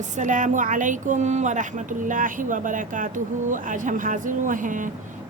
السلام علیکم ورحمۃ اللہ وبرکاتہ۔ آج ہم حاضر ہوئے ہیں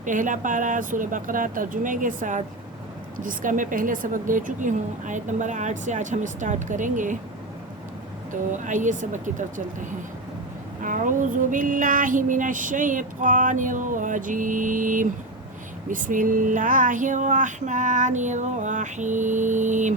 پہلا پارہ سورہ بقرہ ترجمے کے ساتھ، جس کا میں پہلے سبق دے چکی ہوں۔ آیت نمبر 8 سے آج ہم اسٹارٹ کریں گے، تو آئیے سبق کی طرف چلتے ہیں۔ اعوذ باللہ من الشیطان الرجیم، بسم اللہ الرحمن الرحیم۔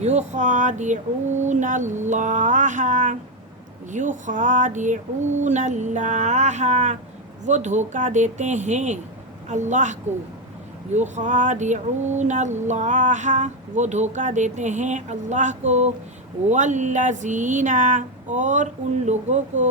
یخادعون اللہ، وہ دھوکہ دیتے ہیں اللہ کو۔ یخادعون اللہ، وہ دھوکہ دیتے ہیں اللہ کو۔ والذین، اور ان لوگوں کو،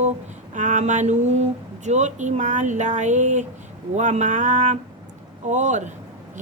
آمنوا، جو ایمان لائے، وما، اور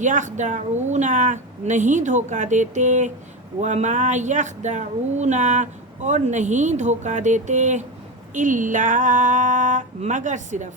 یخدعون، نہیں دھوکہ دیتے، وما یخدعون، اور نہیں دھوکہ دیتے، الا، مگر صرف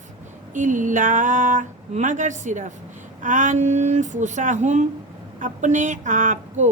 انفسہم، اپنے آپ کو،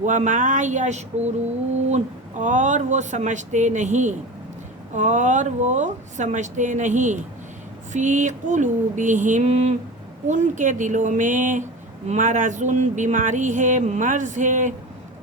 وما یشعرون، اور وہ سمجھتے نہیں، فی قلوبہم، ان کے دلوں میں، مرضٌ، بیماری ہے، مرض ہے،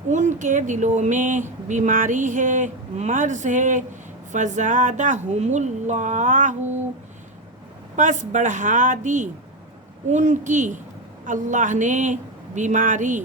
ان کے دلوں میں بیماری ہے، مرض ہے۔ فزادہم اللہ، پس بڑھا دی ان کی اللہ نے بیماری،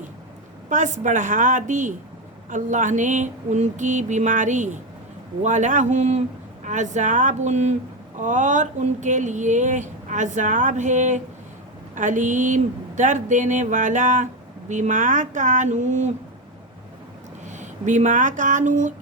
وَلَهُمْ عَذَابٌ، اور ان کے لیے عذاب ہے، علیم، درد دینے والا، بما کانوا،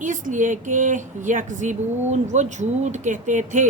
اس لیے کہ یکذبون، وہ جھوٹ کہتے تھے،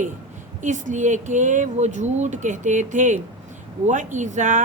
وَإِذَا،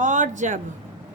اور جب،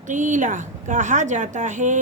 قیل، کہا جاتا ہے،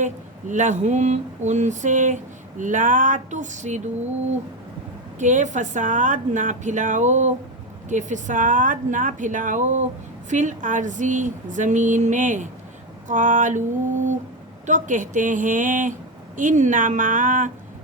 لہم، ان سے، لا تفسدوا، کہ فساد نہ پھیلاؤ، فی الارض، زمین میں، قالوا، تو کہتے ہیں، انما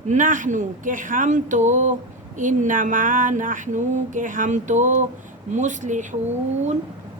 نحن، کہ ہم تو مصلحون،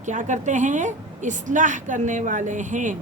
کیا کرتے ہیں، اصلاح کرنے والے ہیں،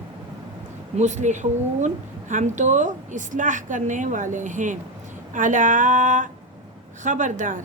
مصلحون، ہم تو اصلاح کرنے والے ہیں۔ الا، خبردار،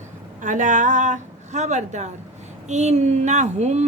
انہم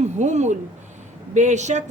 بے شک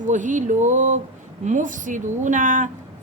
وہی لوگ، مفسدون،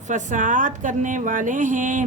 فساد کرنے والے ہیں،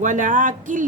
ولیکن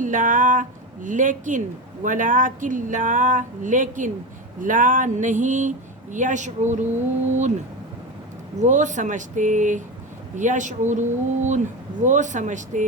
لا، نہیں، یشعرون، وہ سمجھتے۔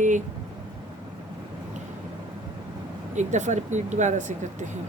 ایک دفعہ ریپیٹ دوبارہ سے کرتے ہیں۔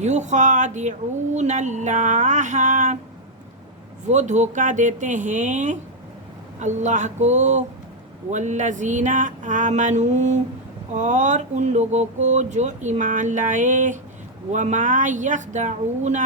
یخادعون اللہ، وہ دھوکہ دیتے ہیں اللہ کو، والذین آمنوا، اور ان لوگوں کو جو ایمان لائے، وما یخدعون،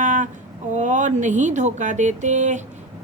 اور نہیں دھوکہ دیتے،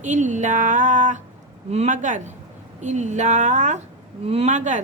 الا، مگر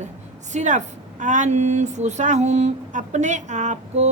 صرف انفسہم، اپنے آپ کو،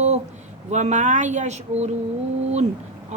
وما یشعرون،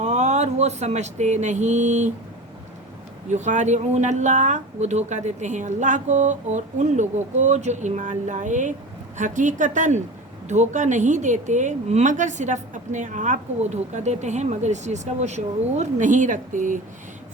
اور وہ سمجھتے نہیں۔ یخادعون اللہ، وہ دھوکہ دیتے ہیں اللہ کو اور ان لوگوں کو جو ایمان لائے، حقیقتاً دھوکہ نہیں دیتے، مگر صرف اپنے آپ کو وہ دھوکہ دیتے ہیں، مگر اس چیز کا وہ شعور نہیں رکھتے۔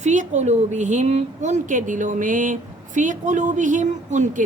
فی قلوبہم، ان کے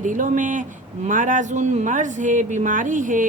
دلوں میں، مرضٌ، مرض ہے، بیماری ہے،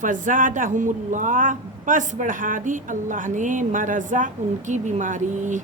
فزادہم اللہ، پس بڑھا دی اللہ نے، مرضا، ان کی بیماری،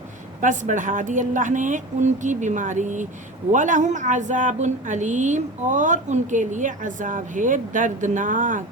وَلَهُمْ عَذَابٌ علیم، اور ان کے لیے عذاب ہے دردناک،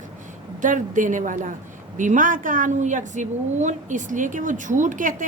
درد دینے والا، بما کانوا یکذبون، اس لیے کہ وہ جھوٹ کہتے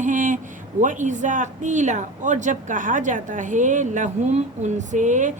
ہیں، وَإِذَا قِیلَ، اور جب کہا جاتا ہے، لہم، ان سے،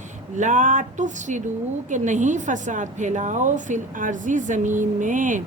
لا تفسدوا، کہ نہیں فساد پھیلاؤ، فی الارض، زمین میں،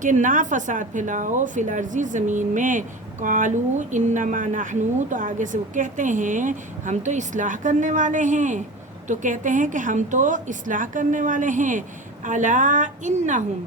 کہ نہ فساد پھیلاؤ، فی الارض، زمین میں، قالو انما نحنو، تو آگے سے وہ کہتے ہیں ہم تو اصلاح کرنے والے ہیں، تو کہتے ہیں کہ ہم تو اصلاح کرنے والے ہیں، الا انہم،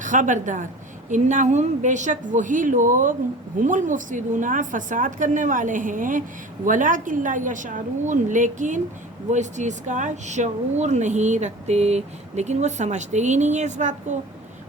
خبردار، انہم، بے شک وہی لوگ، ہم المفسدون، فساد کرنے والے ہیں، ولکن لا یشعرون، لیکن وہ اس چیز کا شعور نہیں رکھتے، لیکن وہ سمجھتے ہی نہیں ہیں اس بات کو۔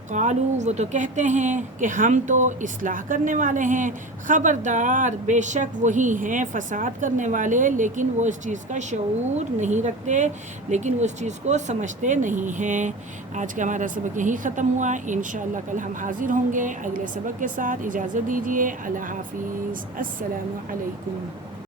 قالو، وہ تو کہتے ہیں کہ ہم تو اصلاح کرنے والے ہیں، خبردار، بے شک وہی ہیں فساد کرنے والے، لیکن وہ اس چیز کا شعور نہیں رکھتے، لیکن وہ اس چیز کو سمجھتے نہیں ہیں۔ آج کا ہمارا سبق یہیں ختم ہوا، انشاءاللہ کل ہم حاضر ہوں گے اگلے سبق کے ساتھ۔ اجازت دیجیے، اللہ حافظ، السلام علیکم۔